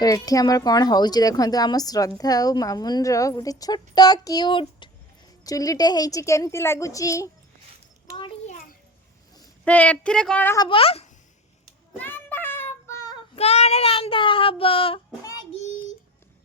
तो एठी हमर कौन होउची देखंतु आम श्रद्धा और मामुन रो गोटे छोट क्यूट चुलीटे हेची केमती लागुची बढ़िया तो एथिरे कौन हबो रंधा हबो कौन रंधा हबो मैगी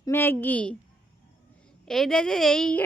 मैगी एटा जे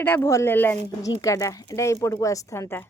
एटा भल हेलानी झिंकाटा एटा एपट को आस्थांता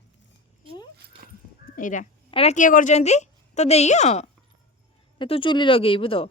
एरा एटा के करजंती तो देइयो तू चुली लगेइबु तो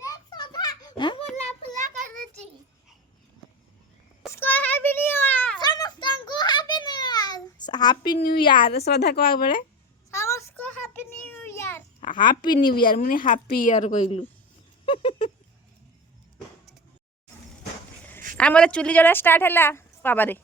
हां फुला फुला कर देची इसको हैप्पी न्यू ईयर समस्त को हैप्पी न्यू ईयर श्रद्धा को बळे समस्त को happy new year happy new year मुनी हैप्पी ईयर कहलु आमर चुली जड़ा स्टार्ट हैला बाबा रे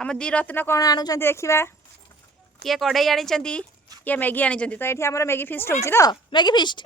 हम दी रत्न कोन आनुचंती देखिबा किए कड़ाई आनिचंती किए मैगी आनिचंती तो एठी हमर मैगी फिस्ट होची तो मैगी फिस्ट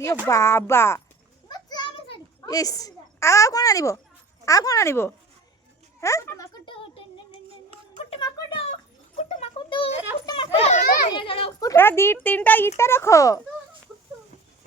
यो बाबा इस आ कोन आनिबो आ कोन आनिबो हैं ए दी तीनटा इटा रखो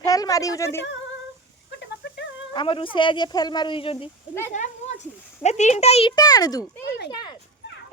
फेल मारी उचंती हम रुसे जे फेल मारू उचंती बे तीनटा इटा आन तू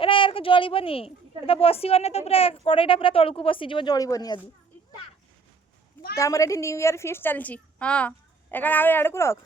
एरा यार को जळीबनी तो बसीबने तो पूरा कड़ाईटा पूरा तळकू बसी जीव जळीबनी आदि तो हमर एठी न्यू ईयर फीस्ट चलची हां एका आवे आड़ को रख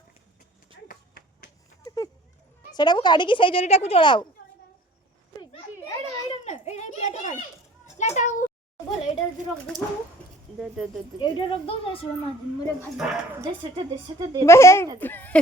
सेटा को काडी की सही जरीटा को जळाओ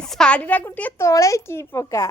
साड़ीटा गुटे तळे की पका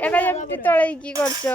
एटा जब तळे की करछ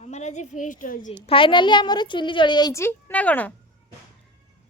हमारा जे फेस्ट हो जे फाइनली हमर चुली जळी जाईची ना कोन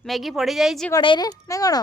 मैगी पड़ी जाईची कड़ाई रे ना कोन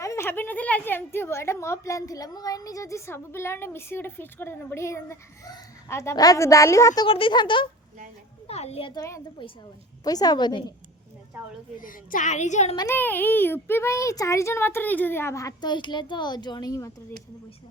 हम भाबी नथिला जे एमती हो एटा मो प्लान थिला मु कहनी जदी सब पिला ने मिसी गोटे फिस्ट कर देना बढ़िया आ ता दाली भात कर दी थांतो डालिया तो ए तो पैसा होबनी चावल के देबे चारि जण माने ए यूपी भाई चारि जण मात्र दे दे आ भात इसले तो जण ही मात्र दे छन पैसा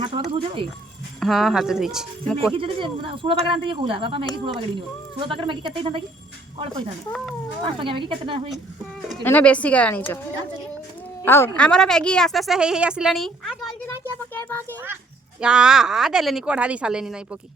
हाथ तो धोजे भाई हां हाथ धोइछ मैगी जदी 16 पाकर आनते ये कहला बाबा मैगी 16 पाकर दियो 16 पाकर मैगी केते थांता की कल पैसा 5 टका मैगी केते ना होई एना बेसी का आनी छ आओ हमरा मैगी आस्ते आस्ते हे आसिलानी आ जल्दी ना किया पके पाके या आ देलेनी कोढ़ा दी सालेनी नहीं पकी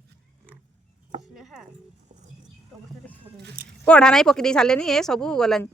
कोढ़ा नहीं पकी दी सालेनी ए सब गलानी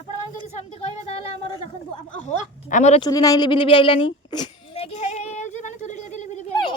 आपण मान जदी समते कहबे ताले हमर जखन हो हमर चुली नहीं लिबी लिबी आइलानी मैगी हे जे माने चुली जदी लिबी लिबी आइला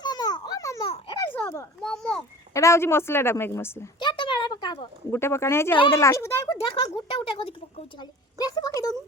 मोमो ओ मोमो एटा सब मोमो एटा होजी मसलाटा मैगी मसला केते बाला पकाबो गुटे पकाणी है जे आ गुटे लास्ट बुदाई को देखो गुटे गुटे कदी पकाउची खाली बेसी पकाई दनु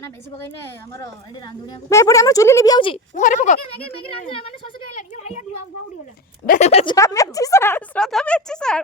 ना बेसी पकाइने हमर एडी रांधुनिया को बे पड़ी हमर चुली लिबी आउची घरे पको मैगी रांधुला माने ससुरी आइला यो भैया धुआ धुआ उडी होला बे जा मेची साड़ श्रद्धा मेची साड़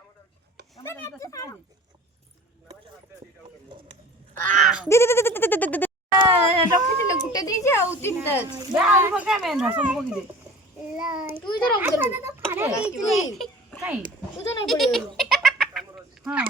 दी रखी दिले गुटे दी जे आउ तीनटा बे आलू पका में ना सब पकी दे तू इधर रख दे काई तू तो नहीं पड़ी हां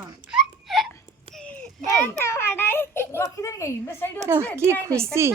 रखी देनी कहीं मैं साइड तो की खुशी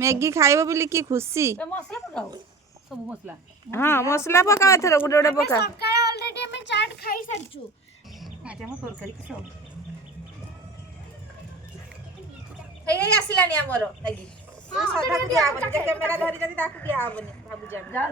मैगी खाइबो बोली की खुशी मसला पकाओ सब मसला हां मसला पका एथर गुटे गुटे पका सकाळ ऑलरेडी मैं चाट खाई सरछु आटे हम तरकारी की सब हे आसिलानी हमरो मैगी सदा को दिया बनी जे कैमरा धरि जदी ताकू दिया बनी भाबू जा जा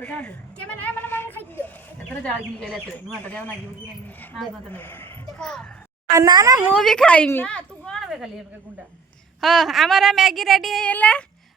कैमरा मन मन खाई दियो एथरे जा गिनी गेले एथरे नुआ ता ना गिनी ना ना तो नहीं देखो ना ना मु भी खाइमी ना तू कोन बे खाली हमके गुंडा हां हमारा मैगी रेडी हेला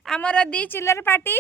हमरो दी चिल्लर पार्टी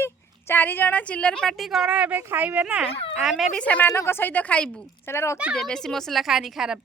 चारि जण चिल्लर पार्टी कोन एबे खाइबे ना आमे भी सेमानो को सहित खाइबू सेला रखी दे बेसी मसला खानी खराब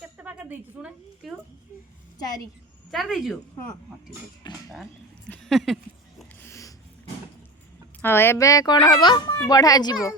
केते पाकर देई सुने क्यों चारि चार देजो हां ठीक है हां एबे कोन हबो बढ़ा जीवो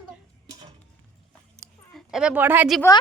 एबे बढ़ा जीवो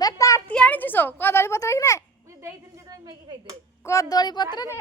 बे ताती आनी जिसो कदली पत्र कि ना मुझे देई दिन जे मैगी खाई दे कदली पत्र ने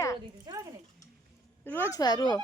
रुओ छुआ रुओ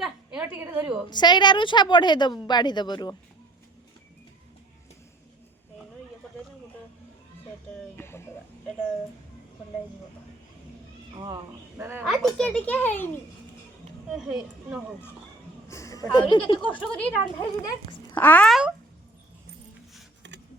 जा ए टिकेट धरियो सेइडा रु छुआ बढ़े द बाढ़ी दब रुओ हां आ टिके टिके है नी हे न हो ଆହୁରି କେତେ କଷ୍ଟ କରି ରାନ୍ଧାଇଛି ଦେଖ ଆଉ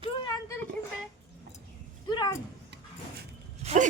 ତୁ ରାନ୍ଧେ ଦେଖିବେ ତୁ ରାନ୍ଧ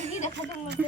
କି ଦେଖ ତ ମତେ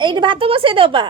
ଏଇଠି ଭାତ ବସେଇ ଦବା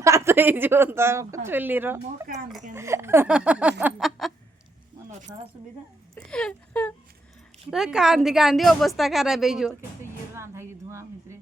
ଭାତ ହେଇଯିବ ତ ଚୁଲିର କାନ୍ଦି କାନ୍ଦି ଅବସ୍ଥା ଖରାପ ହେଇଯିବ କେତେ ଇଏ ରାନ୍ଧା ହେଇଛି ଧୂଆଁ ଭିତରେ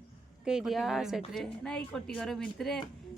କେଇଟିଆ ଭିତରେ ନା ଏଇ କୋଟି ଘର ଭିତରେ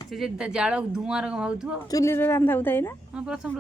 ସେ ଯେ ଜାଳ ଧୂଆଁର ହଉଥିବ ଚୁଲିରେ ରାନ୍ଧା ହଉଥାଏ ନା ହଁ ପ୍ରଥମ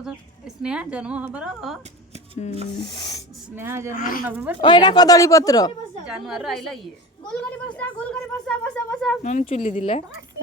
ସ୍ନେହା ଜନ୍ମ ହବାର ସ୍ନେହା ଜନ୍ମର ନଭେମ୍ବର ଓ ଏଇଟା କଦଳୀ ପତ୍ର ଜାନୁଆରୀ ଆଇଲା ଇଏ ଗୋଲ କରି ବସା ମାନେ ଚୁଲି ଦିଲା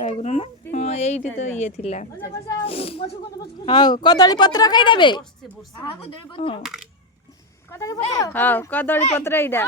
ଆଗରୁ ନା ହଁ ଏଇଠି ତ ଇଏ ଥିଲା ବସା ହଉ କଦଳୀ ପତ୍ର ଖାଇଦେବେ ବର୍ଷେ ବର୍ଷେ ହଉ କଦଳୀ ପତ୍ର ଏଇଟା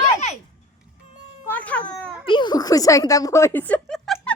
କଣ ଖାଉ ପିଉକୁ ଯାଇତା ବଇଛ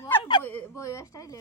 ମୋର ବୋଇବା ଷ୍ଟାଇଲ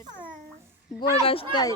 ବୋଇବା ଷ୍ଟାଇଲ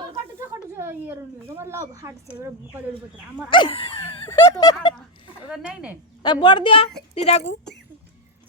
କଟୁଛ ଇଏ ରୁନି ତମର ଲଭ ହାର୍ଟ ସେ କଦଳୀ ପତ୍ର ଆମର ନାଇଁ ନାଇଁ ତା ବଡ଼ ଦିଆ ଦିଟାକୁ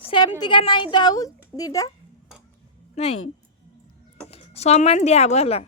ସେମିତିକା ନାହିଁ ତ ଆଉ ଦିଟା ନାଇଁ ସମାନ ଦିଆହବ ହେଲା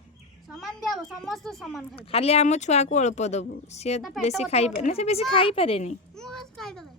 ସମାନ ଦିଆବ ସମସ୍ତେ ସମାନ ଖାଇବେ ଖାଲି ଆମ ଛୁଆକୁ ଅଳ୍ପ ଦବୁ ସିଏ ବେଶୀ ଖାଇପାରେ ନା ସେ ବେଶୀ ଖାଇପାରେନି ମୁଁ ଖାଇଦେବେ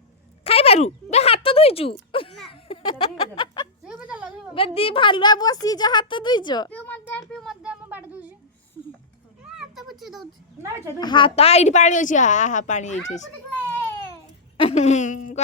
ଖାଇପାରୁ ବେ ହାତ ଧୋଇଛୁ ଧୋଇବ ଚାଲ ଧୋଇବ ବେ ଦି ଭାଲୁଆ ବସିଛ ହାତ ଧୋଇଛ ପିଉ ମତେ ମୁଁ ବାଟ ଦଉଛି ମୁଁ ହାତ ପୁଛି ଦଉଛି ନାଇଁ ହାତ ଏଇଠି ପାଣି ଅଛି ହା ପାଣି ଏଇଠି ଅଛି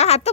ହାତ